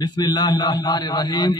बिस्मिल्लाहिर्रहमानिर्रहीम।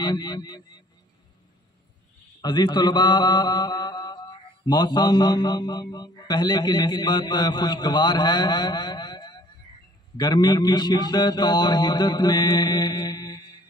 अजीज तलबा, मौसम पहले की निस्बत खुशगवार है। गर्मी की शिद्दत और हिद्दत में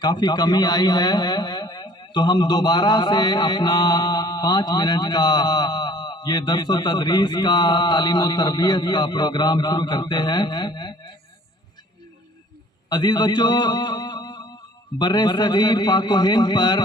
काफ़ी कमी आई है, तो हम दोबारा से अपना 5 मिनट का ये दर्स व तदरीस का तालीम व तरबियत का प्रोग्राम शुरू करते हैं। अजीज बच्चों, बर्रे सगीर पाक व हिंद पर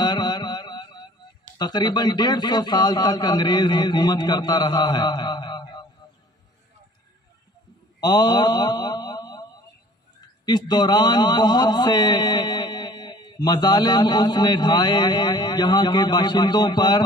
तकरीबन 150 साल तक अंग्रेज हुकूमत करता रहा है और इस दौरान बहुत से मजालिम उसने ढाए यहाँ के बाशिंदों पर,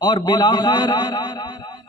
और बिलाखिर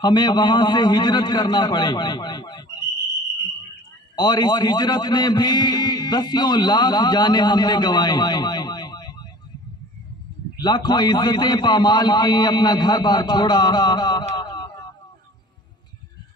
हमें वहां से हिजरत करना पड़ी। और इस हिजरत में भी दसियों लाख जाने हमने गंवाई, लाखों इज्जतें पामाल की, अपना घर बार छोड़ा।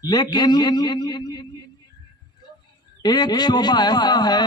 लेकिन एक शोबा ऐसा है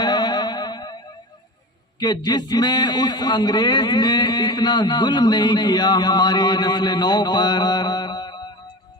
कि जिसमें उस अंग्रेज ने इतना जुल्म नहीं किया हमारे नस्ल नौ पर,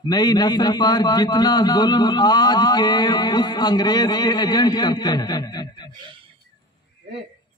नई नस्ल पर, जितना जुल्म आज के उस अंग्रेज के एजेंट करते हैं।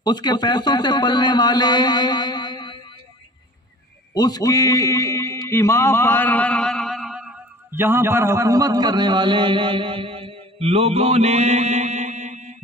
उसके पैसों से पलने वाले, उसकी इमाम पर, यहाँ पर हुकूमत करने वाले लोगों ने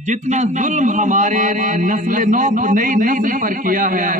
जितना जुल्म हमारे नई नस्ल पर किया है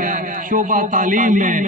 शोबा तालीम में,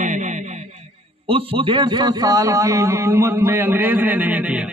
उस 150 साल की हुकूमत में अंग्रेज ने नहीं किया।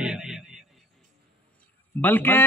बल्कि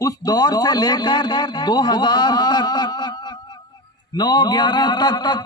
उस दौर से लेकर 2000 तक, 9/11 तक,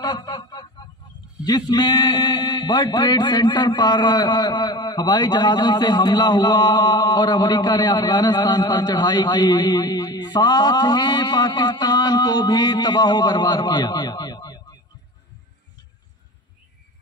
जिसमें वर्ल्ड ट्रेड सेंटर पर हवाई जहाजों से हमला हुआ और अमेरिका ने अफगानिस्तान पर चढ़ाई की, साथ ही पाकिस्तान को भी तबाह बर्बाद किया।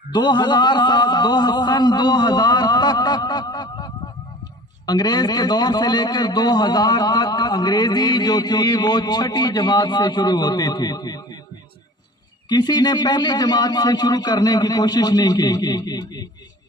2000 तक अंग्रेज के दौर से लेकर 2000 तक अंग्रेजी जो थी वो 6ठी जमात से शुरू होती थी। किसी ने पहली जमात से शुरू करने की कोशिश नहीं की,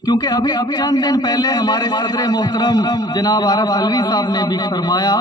क्योंकि अभी चंद दिन पहले हमारे सदर मोहतरम जनाब आरफ अलवी साहब ने भी फरमाया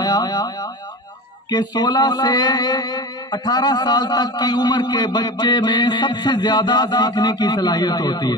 कि 16 से 18 साल तक की उम्र के बच्चे में सबसे ज्यादा सीखने की सलाहियत होती है।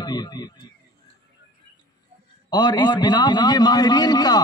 और इस बिना पर ये माहिरीन का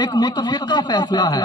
एक मुतफ़िक़ा फैसला है,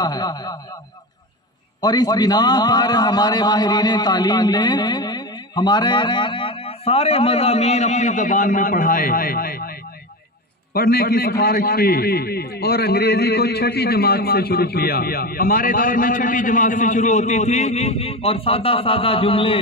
और इस बिना पर हमारे माहिरीन तालीम ने हमारे सारे मज़ामीन अपनी ज़बान में पढ़ने की सिफारिश की, और अंग्रेजी को 6ठी जमात से शुरू किया। हमारे दौर में 6ठी जमात से शुरू होती थी और सादा जुमले,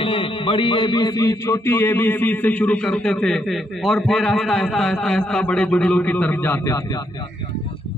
बड़ी ABC, छोटी ABC से शुरू करते थे, और फिर आहिस्ता बड़े जुमलों की तरफ जाते थे,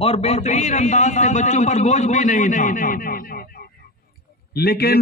और बेहतरीन अंदाज से बच्चों पर बोझ भी नहीं था। लेकिन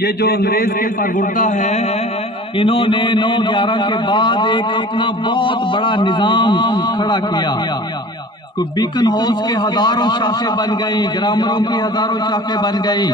ये जो अंग्रेज के सरबुर्दा है, इन्होंने 9/11 के बाद एक अपना बहुत बड़ा निजाम खड़ा किया। बीकन हाउस के हजारों शाखें बन गई, ग्रामरों की हजारों शाखें बन गई।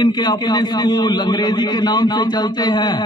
इनके अपने स्कूल अंग्रेजी के नाम से चलते हैं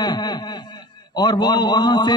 और वो वहां से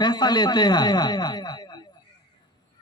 पैसा लेते हैं।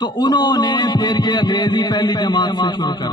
तो उन्होंने फिर ये अंग्रेजी पहली जमात से शुरू कर,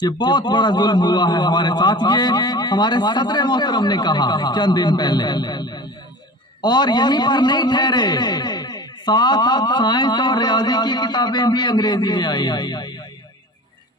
ये बहुत बड़ा जुल्म हुआ है हमारे साथ। ये हमारे सदर मोहतरम ने कहा चंद दिन पहले, और यहीं पर नहीं ठहरे, साथ अब साइंस और रियाजी की किताबें भी अंग्रेजी में आई।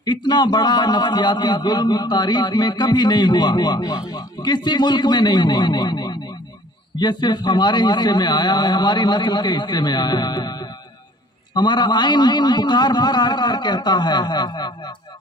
इतना बड़ा नफ्सियाती जुल्म तारीख में कभी नहीं हुआ, किसी मुल्क में नहीं हुआ। ये सिर्फ हमारे हिस्से में आया है, हमारी नस्ल के हिस्से में आया है। हमारा आइन पुकार कर कहता है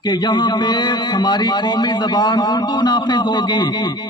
कि यहाँ पे हमारी कौमी जबान उर्दू नाफिज होगी,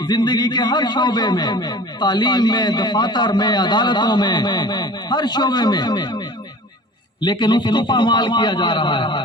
जिंदगी के हर शोबे में, तालीम में, दफातर में, अदालतों में, हर शोबे में। लेकिन उसको पामाल किया जा रहा है,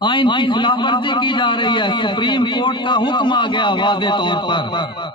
आइन की खिलाफवर्जी की जा रही है। सुप्रीम कोर्ट का हुक्म आ गया वादे तौर पर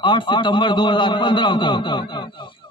8 सितंबर 2015 को,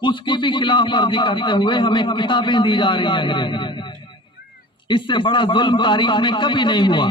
उसकी भी खिलाफवर्जी करते हुए हमें किताबें दी जा रही है। इससे बड़ा जुल्म तारीख में कभी नहीं हुआ।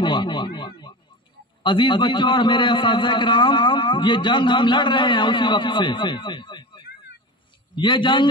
अजीज बच्चों और मेरे असातिज़ा किराम, ये जंग हम लड़ रहे हैं उसी वक्त से। ये जंग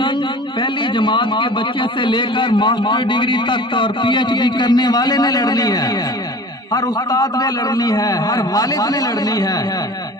पहली जमात के बच्चे से लेकर मास्टर डिग्री तक और PhD करने वाले ने लड़नी है, हर उस्ताद ने लड़नी है, हर वालिद ने लड़नी है,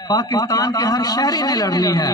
पाकिस्तान के हर शहरी ने लड़नी है।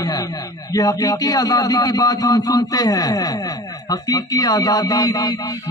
ये हकीकी आज़ादी की बात हम सुनते हैं। हकीकी आज़ादी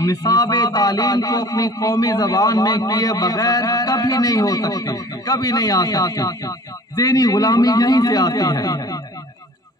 निसाब तालीम को अपनी कौमी ज़बान में किए बगैर कभी नहीं हो सकती, कभी नहीं आ सकती। ज़हनी गुलामी यहीं से आती है।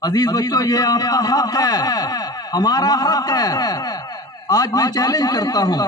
अजीज बच्चों, ये आपका हक है, हमारा हक है। आज मैं चैलेंज करता हूँ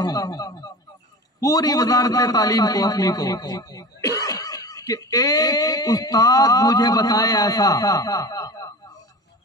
पूरी वज़ारत तालीम को, अपनी को, कि एक उस्ताद मुझे बताए ऐसा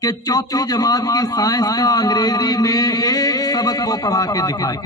कि चौथी जमात की साइंस का अंग्रेजी में एक सबक को पढ़ा के दिखाए।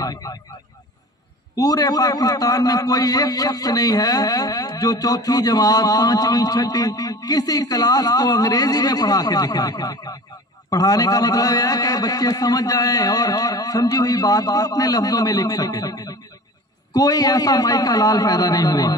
पूरे पाकिस्तान में कोई एक शख्स नहीं है जो चौथी जमात, पांचवी, छठी किसी क्लास को अंग्रेजी में पढ़ा के दिखाए। पढ़ाने का मतलब यह है कि बच्चे समझ जाएं और समझी हुई बात अपने लफ्जों में लिख सके। कोई ऐसा माइका लाल पैदा नहीं हुआ।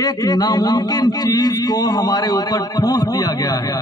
एक नामुमकिन चीज को हमारे ऊपर ठोंस दिया गया है,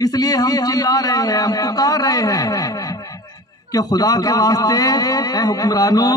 इसलिए हम चिल्ला रहे हैं, हम पुकार रहे हैं कि खुदा के वास्ते ए हुक्मरानों,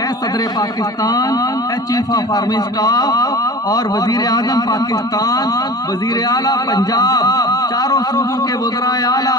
ए सदर Pakistan, a chief of army staff और वजीर आजम पाकिस्तान, वजीर आला पंजाब, चारों सूबों के वज़राए आला,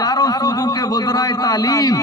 चारों सूबों के वज़राए तालीम,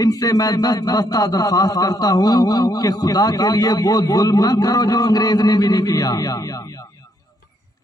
इनसे मैं दस्ता दरख्वास्त करता हूँ कि खुदा के लिए वो जुल्म न करो जो अंग्रेज ने भी नहीं किया।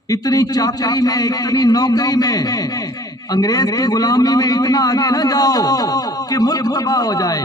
इतनी चाकरी में, इतनी नौकरी में, अंग्रेज की गुलामी में इतना आगे न जाओ कि मुल्क तबाह हो जाए।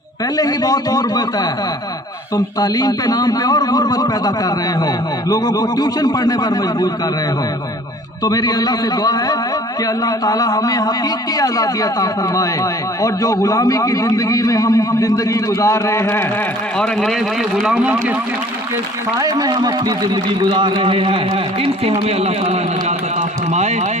पहले ही बहुत गुर्बत है, तुम तालीम पे नाम पे और गुर्बत पैदा कर रहे हो, लोगों को ट्यूशन पढ़ने पर मजबूर कर रहे हो। तो मेरी अल्लाह से दुआ है कि अल्लाह ताला हमें हकीकी आज़ादी अता फरमाए, और जो गुलामी की जिंदगी में हम जिंदगी गुजार रहे हैं और अंग्रेज के गुलामों के साए में हम अपनी जिंदगी गुजार रहे हैं, इनसे हमें अल्लाह ताला निजात अता फरमाए।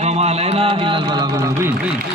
वमा अलैना इल्लल बलागुल मुबीन।